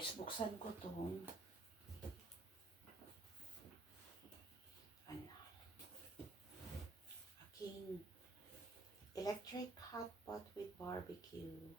guys, buksan ko tong aking electric hot pot with barbecue.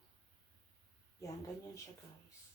Yan, ganyan siya guys.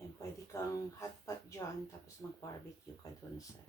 Yan, pwede kang hot pot dyan, tapos mag-barbecue ka dun sa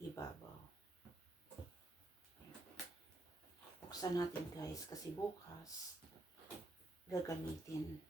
ibabaw. Buksan natin guys, kasi bukas gagamitin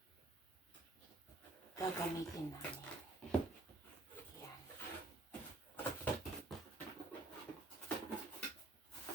namin. Yan.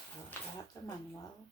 So, I have the manual.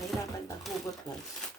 Mahirapan paghugot guys.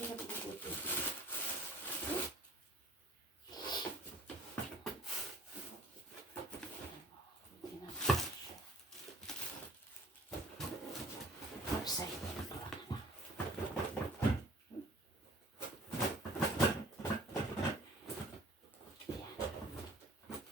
Mahirap hugutin. Upside down ko lang na.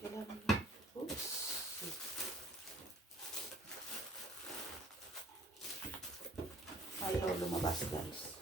Ayan. Oops. Ayaw lumabas guys.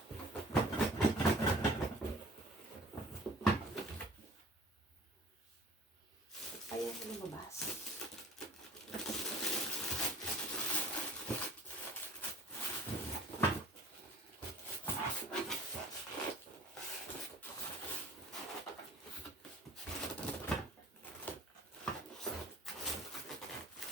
Ayaw lumabas.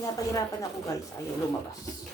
Pinapahirapan ako guys, ayaw lumabas.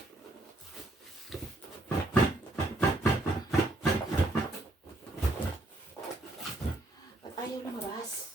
Ba't ayaw lumabas?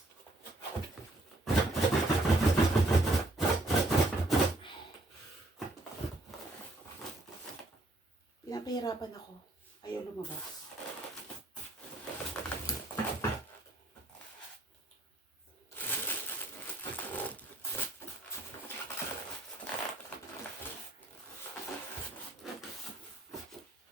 Pinapahirapan ako, ayaw lumabas.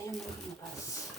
Ayaw mo lumabas.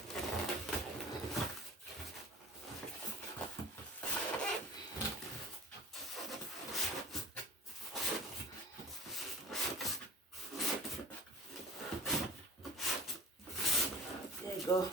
There you go.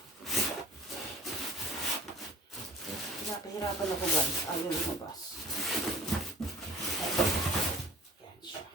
Pinapahirapan ako guys. Ayaw lumabas. Yan siya.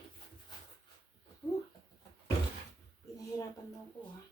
Pinahirapan mo ako ha.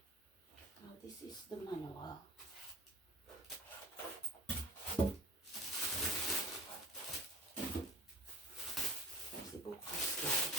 Now, this is the manual. Kasi bukas guys.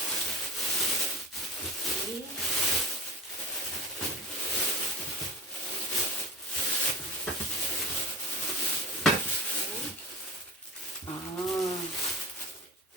Okay.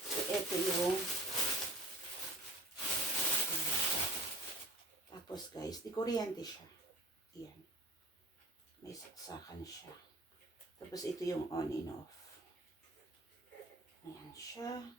So, ito yung tapos guys, di kuryente siya. Yan. May saksakan siya. Tapos ito yung on and off. Ayan siya.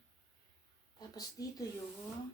Tapos dito yung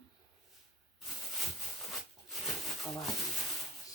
kawain guys.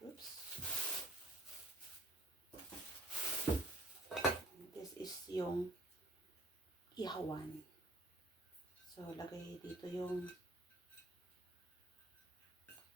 Oops. This is yung ihawan. So, lagay dito yung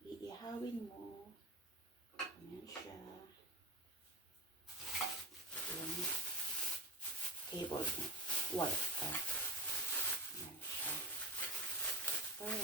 iihawin mo. Ayan siya. Yung cable niya. Wire. Ayan siya. Para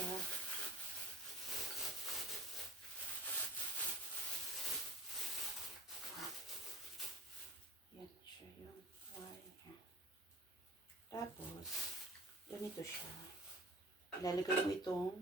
yan siya yung wire niya. Tapos, ganito siya. ilalagay mo itong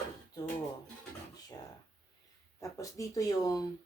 dito. Yan siya. Tapos dito yung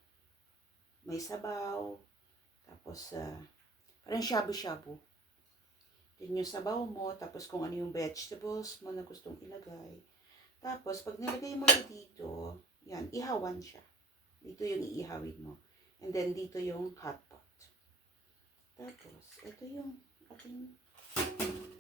may sabaw. Tapos, parang shabu-shabu. Yun yung sabaw mo. Tapos kung ano yung vegetables mo na gustong ilagay. Tapos, pag nilagay mo na dito, yan, ihawan siya. Dito yung iihawin mo. And then, dito yung hot pot. Tapos, ito yung ating,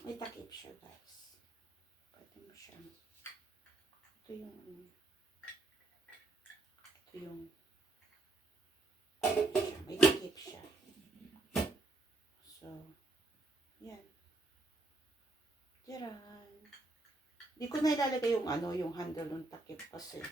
may takip siya, guys. Pwede mo siya. Ito yung, may takip siya. So, yan. Tiyaran. Di ko na ilalagay yung yung handle ng takip kasi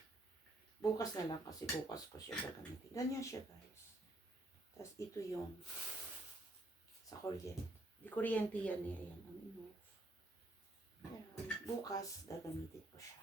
bukas na lang kasi bukas ko siya gagamitin. Ganyan siya, guys. Tapos ito yung sa kuryente. Di kuryente yan eh. Ayan, ang bukas gagamitin ko siya.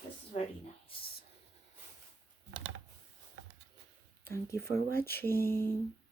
This is very nice. Thank you for watching.